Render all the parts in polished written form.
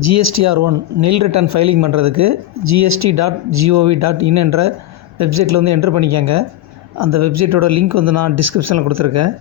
GSTR1 nil return filing பண்ணுறதுக்கு gst.gov.in என்ற வெப்சைட்டில் வந்து என்ட்ரு பண்ணிக்கோங்க. அந்த வெப்சைட்டோட லிங்க் வந்து நான் டிஸ்கிரிப்ஷனில் கொடுத்துருக்கேன்.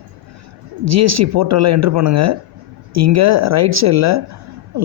ஜிஎஸ்டி போர்ட்டலில் என்ட்ரு பண்ணுங்கள். இங்கே ரைட் சைடில்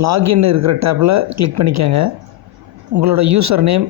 லாகின் இருக்கிற டேப்பில் கிளிக் பண்ணிக்கோங்க. உங்களோட யூசர் நேம்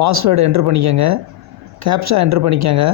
பாஸ்வேர்டு என்ட்ரு பண்ணிக்கோங்க. கேப்சா என்ட்ரு பண்ணிக்கோங்க.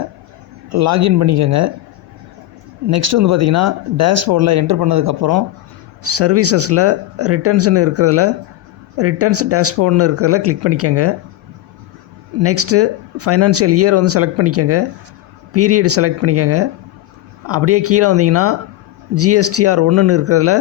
லாகின் பண்ணிக்கோங்க. நெக்ஸ்ட் வந்து பார்த்திங்கன்னா டேஷ்போர்டில் என்ட்ரு பண்ணதுக்கப்புறம் சர்வீசஸில் ரிட்டர்ன்ஸ்னு இருக்கிறதுல ரிட்டர்ன்ஸ் டேஷ்போர்ட்னு இருக்கிறதுல கிளிக் பண்ணிக்கோங்க. நெக்ஸ்ட்டு ஃபைனான்ஷியல் இயர் வந்து செலக்ட் பண்ணிக்கோங்க. பீரியட் செலக்ட் பண்ணிக்கோங்க. அப்படியே கீழே வந்தீங்கன்னா GSTR1 இருக்கிறதுல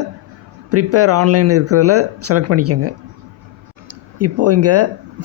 ப்ரிப்பேர் ஆன்லைன் இருக்கிறதுல செலக்ட் பண்ணிக்கோங்க. இப்போது இங்கே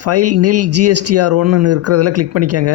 ஃபைல் நில் GSTR1 இருக்கிறதுல கிளிக் பண்ணிக்கோங்க.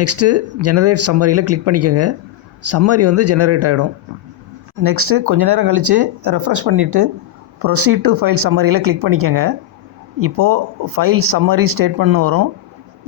நெக்ஸ்ட்டு ஜெனரேட் சம்மரியில் கிளிக் பண்ணிக்கோங்க. சம்மரி வந்து ஜெனரேட் ஆகிடும். நெக்ஸ்ட்டு கொஞ்ச நேரம் கழித்து ரெஃப்ரெஷ் பண்ணிவிட்டு ப்ரொசீட் டு ஃபைல் சம்மரியில் கிளிக் பண்ணிக்கோங்க. இப்போது ஃபைல் சம்மரி ஸ்டேட்மெண்ட்னு வரும்.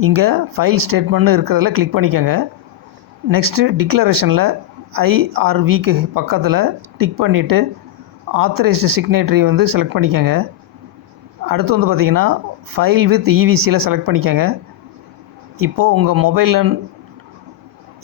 இங்கே ஃபைல் ஸ்டேட்மெண்ட்னு இருக்கிறதுல கிளிக் பண்ணிக்கோங்க. நெக்ஸ்ட்டு டிக்ளரேஷனில் IRVக்கு பக்கத்தில் டிக் பண்ணிவிட்டு ஆத்தரைஸ்டு சிக்னேட்டரி வந்து செலக்ட் பண்ணிக்கோங்க. அடுத்து வந்து பார்த்திங்கன்னா ஃபைல் வித் EVCயில் செலக்ட் பண்ணிக்கோங்க. இப்போது உங்கள் மொபைல் அண்ட்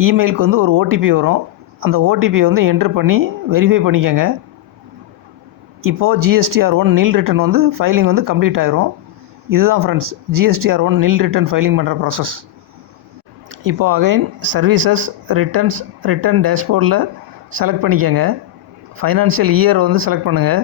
இமெயிலுக்கு வந்து ஒரு OTP வரும். அந்த OTP வந்து என்ட்ரு பண்ணி வெரிஃபை பண்ணிக்கோங்க. இப்போது GSTR1 நில் ரிட்டர்ன் வந்து ஃபைலிங் வந்து கம்ப்ளீட் ஆகிரும். இதுதான் ஃப்ரெண்ட்ஸ் GSTR1 நில் ரிட்டர்ன் ஃபைலிங் பண்ணுற ப்ராசஸ். இப்போது அகைன் சர்வீசஸ் ரிட்டர்ன் டேஷ்போர்டில் செலக்ட் பண்ணிக்கோங்க. ஃபைனான்ஷியல் இயர் வந்து செலக்ட் பண்ணுங்கள்.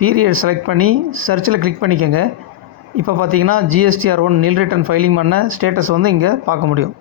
பீரியட் செலக்ட் பண்ணி சர்ச்சில் கிளிக் பண்ணிக்கோங்க. இப்போ பார்த்தீங்கன்னா GSTR1 நில் ரிட்டர்ன் ஃபைலிங் பண்ண ஸ்டேட்டஸ் வந்து இங்கே பார்க்க முடியும்.